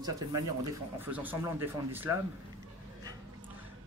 d'une certaine manière, en faisant semblant de défendre l'islam,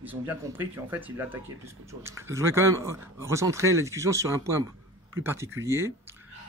ils ont bien compris qu'en fait, ils l'attaquaient plus qu'autre chose. Je voudrais quand même recentrer la discussion sur un point plus particulier,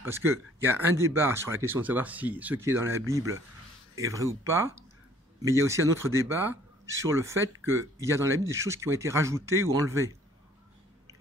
parce qu'il y a un débat sur la question de savoir si ce qui est dans la Bible est vrai ou pas, mais il y a aussi un autre débat sur le fait qu'il y a dans la Bible des choses qui ont été rajoutées ou enlevées.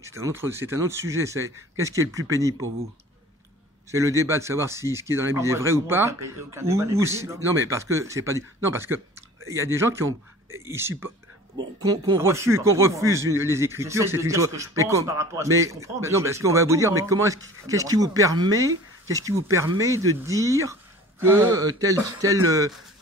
C'est un autre sujet. Qu'est-ce qui est le plus pénible pour vous? C'est le débat de savoir si ce qui est dans la Bible est vrai ou pas, non, mais parce que c'est pas non, parce que il y a des gens qui ont qu'on refuse les Écritures, c'est une chose. Mais non, parce qu'on va vous dire, mais comment qu'est-ce qui vous permet de dire que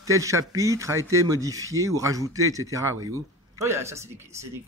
tel chapitre a été modifié ou rajouté, etc. Voyez-vous? Oui, ça c'est des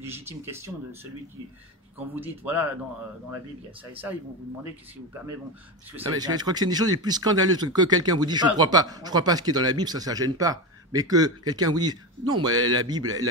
légitimes questions de celui qui, quand vous dites, voilà, dans la Bible, il y a ça et ça, ils vont vous demander qu'est-ce qui vous permet. Bon, je crois que c'est une des choses les plus scandaleuses. Que quelqu'un vous dit, je ne crois pas ce qui est dans la Bible, ça gêne pas. Mais que quelqu'un vous dise, non, la Bible, il y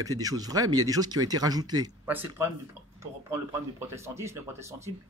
a peut-être des choses vraies, mais il y a des choses qui ont été rajoutées. Ouais, c'est le problème pour reprendre le problème du protestantisme,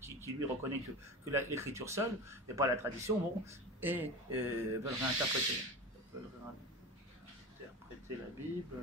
qui lui reconnaît que l'écriture seule, et pas la tradition, bon, et veulent réinterpréter la Bible.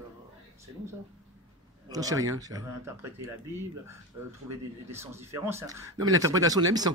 C'est long ça? J'en sais rien. Interpréter la Bible, trouver des sens différents. Non, mais l'interprétation de la Bible,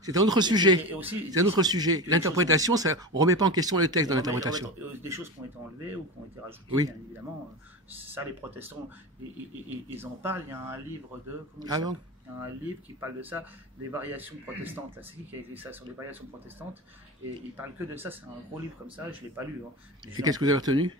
c'est un autre sujet. C'est un autre sujet. L'interprétation, on ne remet pas en question le texte dans l'interprétation. Des choses qui ont été enlevées ou qui ont été rajoutées, oui. Bien évidemment. Ça, les protestants, ils en parlent. Il y a un livre il y a un livre qui parle de ça, les variations protestantes. C'est qui a écrit ça sur les variations protestantes? Et il parle que de ça. C'est un gros livre comme ça. Je ne l'ai pas lu. Et qu'est-ce que vous avez retenu?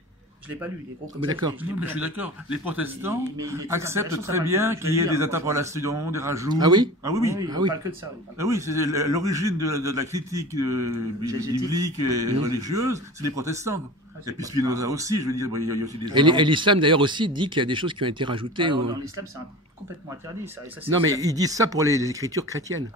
Je ne l'ai pas lu, il est gros comme ça. D'accord. Je suis d'accord. Les protestants acceptent très bien qu'il y ait des interpolations, des rajouts. Ah oui? Ah oui, il ne parle que de ça. Ah oui, c'est l'origine de la critique biblique et religieuse, c'est les protestants. Et puis Spinoza aussi, je veux dire, il y a aussi des gens... Et l'islam d'ailleurs aussi dit qu'il y a des choses qui ont été rajoutées. Dans l'islam, c'est complètement interdit. Ça, non, mais ils disent ça pour les écritures chrétiennes.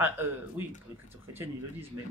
Oui, pour les écritures chrétiennes, ils le disent, mais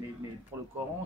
pour le Coran,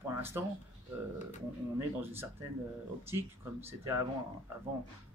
pour l'instant... on est dans une certaine optique, comme c'était avant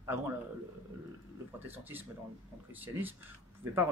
le protestantisme dans le christianisme. On ne pouvait pas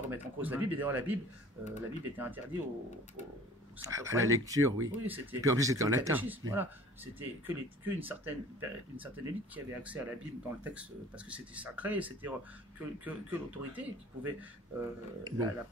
remettre en cause, la Bible. Et d'ailleurs, la Bible était interdite à la lecture, oui. Et puis en plus, c'était en latin. Voilà. C'était qu'une certaine élite qui avait accès à la Bible dans le texte, parce que c'était sacré, et c'était que l'autorité qui pouvait la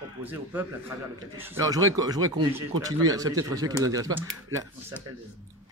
proposer au peuple à travers le catéchisme. Alors, je voudrais qu'on continue, c'est peut-être ceux qui ne vous intéressent pas. Ça s'appelle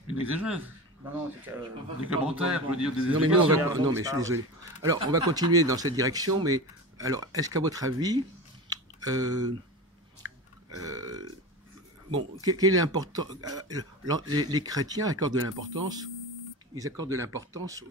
une exégèse. Non, des commentaires, je veux dire, des non, mais je suis désolé. Alors, on va continuer dans cette direction, mais alors, est-ce qu'à votre avis, quel est l'important? Les chrétiens accordent de l'importance. Ils accordent de l'importance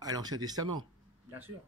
à l'Ancien Testament. Bien sûr.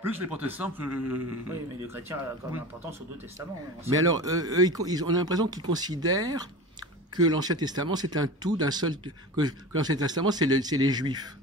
Plus les protestants que... Oui, mais les chrétiens accordent de l'importance aux deux testaments. Mais alors, on a l'impression qu'ils considèrent que l'Ancien Testament, c'est un tout d'un seul... Que l'Ancien Testament, c'est les Juifs.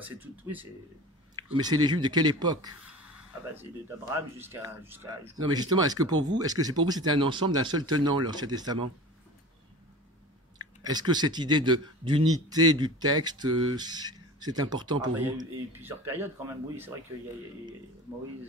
C'est tout, oui, c'est... Mais c'est les Juifs de quelle époque? C'est d'Abraham jusqu'à... Non, mais justement, est-ce que c'est pour vous c'était un ensemble d'un seul tenant, l'Ancien Testament? Est-ce que cette idée d'unité du texte, c'est important pour vous? Il y a eu plusieurs périodes quand même, oui. C'est vrai qu'il y a Moïse,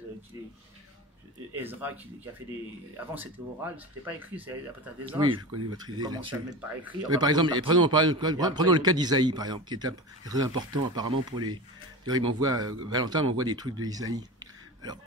Ezra qui a fait des... Avant, c'était oral, c'était pas écrit, c'est à partir d'Ezra. Oui, je connais votre idée. Commencer à le mettre par écrit. Mais par exemple, prenons le cas d'Isaïe, par exemple, qui est très important apparemment pour les... Valentin m'envoie des trucs de Isaïe. Alors,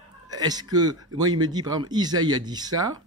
est-ce que... Moi, il me dit, par exemple, Isaïe a dit ça,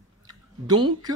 donc,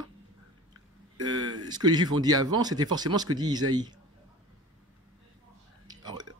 ce que les Juifs ont dit avant, c'était forcément ce que dit Isaïe.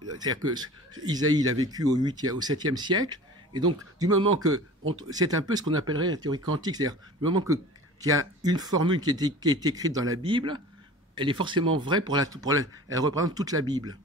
C'est-à-dire que Isaïe, il a vécu au 7e siècle, et donc, du moment que... c'est un peu ce qu'on appellerait la théorie quantique, c'est-à-dire, du moment qu'il y a une formule qui est écrite dans la Bible, elle est forcément vraie elle représente toute la Bible.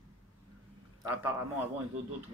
Apparemment, avant, et d'autres...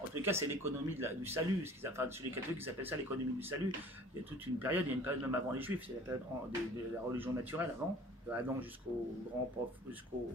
En tout cas, c'est l'économie du salut. Chez les catholiques, ils appellent ça l'économie du salut. Il y a toute une période, même avant les Juifs, c'est la période de la religion naturelle, avant, de Adam jusqu'au grand prof, jusqu'au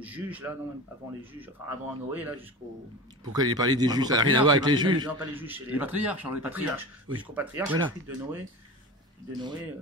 juge, là, non, avant les juges, enfin avant Noé, là, jusqu'au... Pourquoi il parlait des juges? Ça n'a rien à voir avec les juges. Non, pas les juges, c'est les patriarches. Les patriarches. Oui. Jusqu'au patriarche, voilà. ensuite de Noé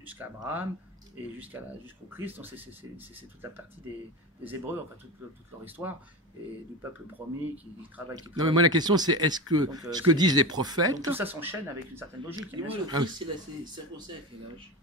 jusqu'à Abraham, et jusqu'au Christ. Donc c'est toute la partie des Hébreux, enfin toute leur histoire, et du peuple promis qui travaille. Non, mais moi la question c'est est-ce que ce que disent les prophètes. Donc tout ça s'enchaîne avec une certaine logique. Et moi, le Christ, c'est circoncis à quel âge?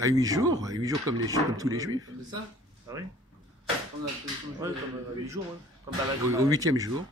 À 8 jours comme tous les Juifs. C'est ça? Ah oui. On a Ouais, comme 8 jours, ouais. Au 8e jour.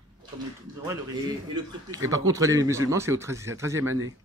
Ouais, le régime. Et le prépuce. Et par contre, les musulmans, c'est la 13e année.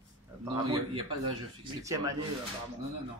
Non, il n'y a pas d'âge fixé. 8e année, apparemment. Non.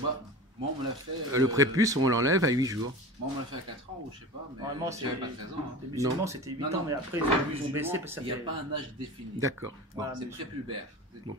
Moi, on me l'a fait. Le prépuce, on l'enlève à 8 jours. Moi, on me l'a fait à 4 ans, ou je sais pas. Mais Normalement, j'avais pas 13 ans. Les musulmans, c'était 8 ans, mais après, ils ont baissé. Il n'y a pas un âge défini. D'accord. Voilà, C'est prépubère. Bon.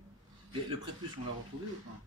Et le prépuce, on l'a retrouvé ou pas?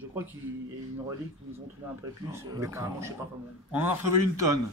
Je crois qu'il y a une relique où ils ont trouvé un prépuce. D'accord. Apparemment, je sais pas comment. On en a retrouvé une tonne.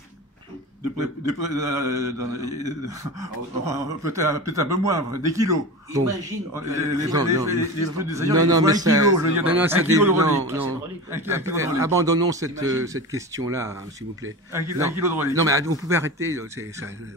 Peut-être un peu moins, des kilos. Bon. Imagine. Les fruits des aïeux, Non, il faut mais un ça, kilo, je veux dire, un kilo de relique. C'est une relique. Abandonnons cette question-là, hein, s'il vous plaît. Un kilo de relique. Non, mais vous pouvez arrêter.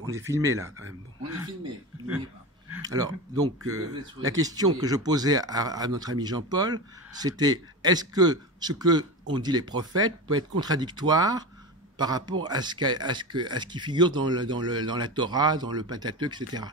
On est filmé là, quand même. Bon. On est filmé, n'oubliez pas. Alors, donc, la question que je posais à notre ami Jean-Paul, c'était est-ce que ce que ont dit les prophètes peut être contradictoire par rapport à ce qui figure dans la Torah, dans le Pentateuque, etc.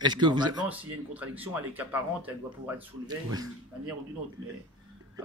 Est-ce que normalement, s'il y a une contradiction, elle est qu'apparente, elle doit pouvoir être soulevée d'une manière ou d'une autre. Mais...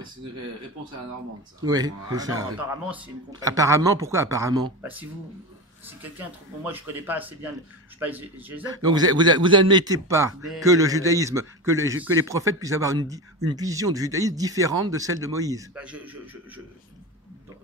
C'est une réponse à la normande, ça. Oui, Ah, c'est ça. non, apparemment, c'est une contradiction. Apparemment, pourquoi apparemment? Bah, si quelqu'un trouve... Bon, moi, je ne connais pas assez bien... Je ne sais pas Jésus. Donc vous n'admettez pas Mais, que le judaïsme, que les prophètes puissent avoir une vision du judaïsme différente de celle de Moïse? Bah,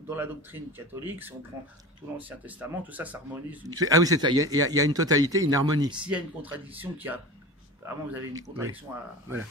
dans la doctrine catholique, si on prend tout l'Ancien Testament, tout ça s'harmonise. Ah oui, c'est ça. Il y a une totalité, une harmonie. S'il y a une contradiction Vraiment, vous avez une contradiction Voilà.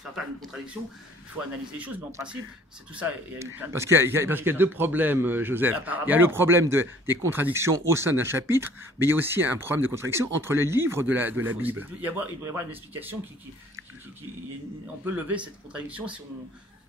Faire part d'une contradiction, il faut analyser les choses, mais en principe, c'est tout ça. Il y a eu plein de Parce qu'il y a deux problèmes, Joseph. Apparemment, Il y a le problème des contradictions au sein d'un chapitre, mais il y a aussi un problème de contradiction entre les livres de la Bible. Il doit y avoir une explication on peut lever cette contradiction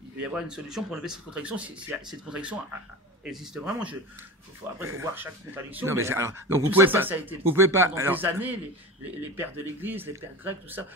il doit y avoir une solution pour lever cette contradiction si cette contradiction existe vraiment. Après, il faut voir chaque contradiction. Non, mais donc vous pouvez pas. Pendant des années, les pères de l'Église, les pères grecs, tout ça,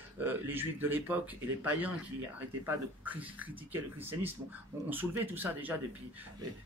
les Juifs de l'époque et les païens qui n'arrêtaient pas de critiquer le christianisme, ont soulevé tout ça déjà depuis.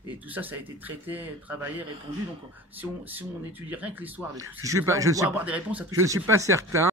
Et tout ça, ça a été traité, travaillé, répondu. Donc, si on étudie rien que l'histoire de tout ça, on doit avoir des réponses à tout ça. Je ne suis pas certain.